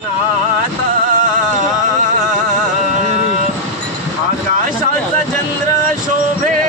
आकाशाचा चंद्र शोभे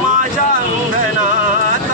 माझ्या अंगणात,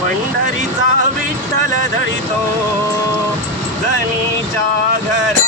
पंढरीचा विठ्ठल धडितो गणीच्या घरात,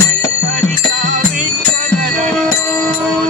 पंढरीचा विठ्ठल धडितो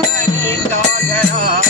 गणीच्या घरात,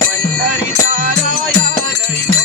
पंढरीचा राया धडितो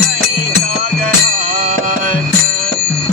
गणीच्या घरात.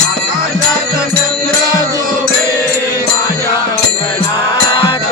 आकाशाचा चंद्र शोभे माझ्या अंगणात,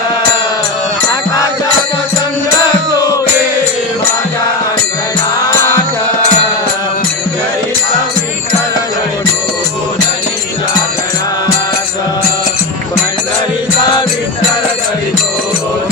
आकाशाचा चंद्र शोभे माझ्या अंगणात, पंढरीचा विठ्ठल धडितो गणीच्या घरात, पंढरीचा विठ्ठल धडितो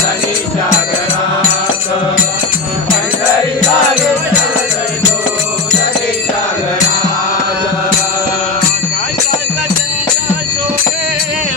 गणीच्या घरात, पंढरीचा विठ्ठल धडितो गणीच्या घरात. आकाशाचा चंद्र शोभे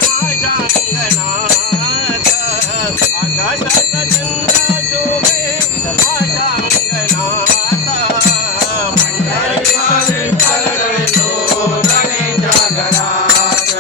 माझ्या अंगणात, आकाशाचा चंद्र शोभे माझ्या अंगणात, पंढरीचा विठ्ठल धडितो गणीच्या घरात,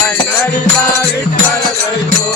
पंढरीचा विठ्ठल धडितो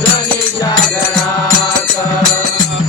गणीच्या घरात,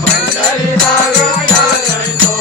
पंढरीचा विठ्ठल धडितो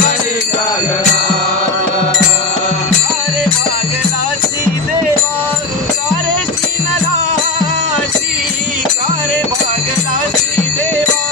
गणीच्या घरात. कारे भागलासी देवा कारे सीनलासी, कारे भागलासी देवा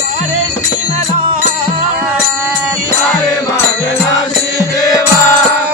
कारे सीनलासी, कारे भागलासी देवा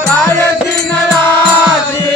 कारे सीनलासी,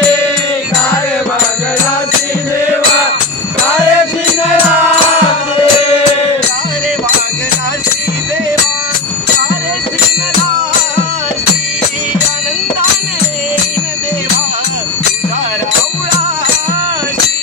कारे भागलासी देवा कारे सीनलासी, कारे भागलासी देवा कारे सीनलासी, आनंदाने येईन देवा तुझ्या राऊळाशी,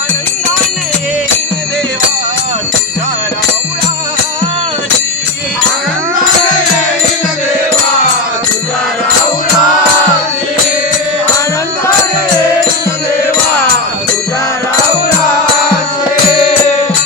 आनंदाने येईन देवा तुझ्या राऊळाशी, आनंदाने येईन देवा तुझ्या राऊळाशी, आनंदाने येईन देवा तुझ्या राऊळाशी,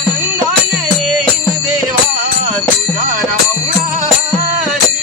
आनंदाने येईन देवा तुझ्या राऊळाशी.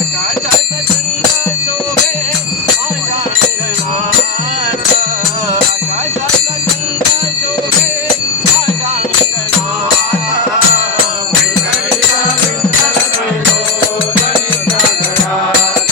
आकाशाचा चंद्र शोभे माझ्या अंगणात, आकाशाचा चंद्र शोभे माझ्या अंगणात, पंढरीचा विठ्ठल धडितो गणीच्या घरात,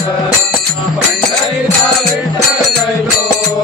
पंढरीचा विठ्ठल धडितो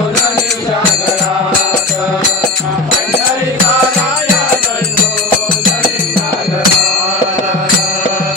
गणीच्या घरात, पंढरीचा राया धडितो गणीच्या घरात.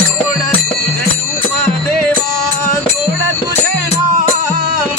गोड तुझे रूप देवा गोड तुझे नाम,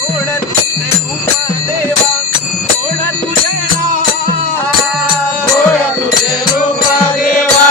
गोड तुझे रूप देवा गोड तुझे नाम, गोड तुझे रूप देवा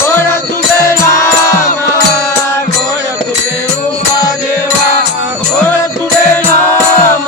गोड तुझे नाम, गोड तुझे रूप देवा गोड तुझे नाम,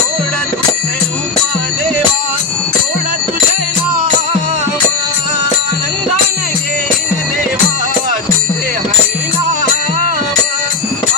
गोड तुझे रूप देवा गोड तुझे नाम, आनंदाने येईन देवा तुझे हरिनाम,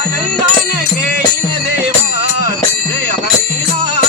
आनंदाने येईन देवा तुझे हरिनाम,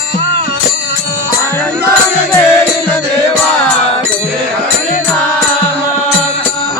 आनंदाने येईन देवा तुझे हरिनाम,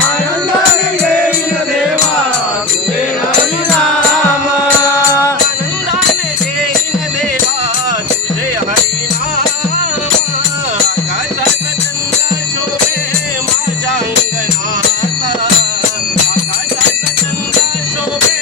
आनंदाने येईन देवा तुझे हरिनाम, आनंदाने येईन देवा तुझे हरिनाम. आकाशाचा चंद्र शोभे माझ्या अंगणात, आकाशाचा चंद्र शोभे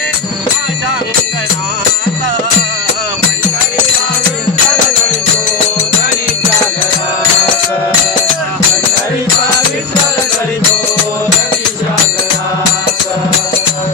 माझ्या अंगणात, पंढरीचा विठ्ठल धडितो गणीच्या घरात, पंढरीचा विठ्ठल धडितो गणीच्या घरात,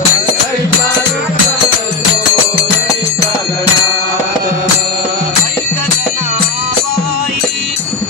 पंढरीचा विठ्ठल धडितो गणीच्या घरात. ऐक जनाबाई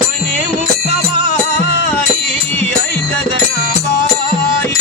म्हणे मुक्ताबाई, ऐक जनाबाई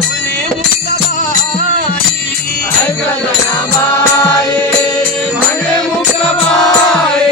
म्हणे मुक्ताबाई, ऐक जनाबाई म्हणे मुक्ताबाई,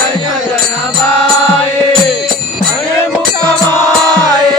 ऐक जनाबाई म्हणे मुक्ताबाई,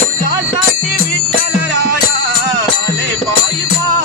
तुझ्यासाठी विठ्ठल राया आले पायी पायी.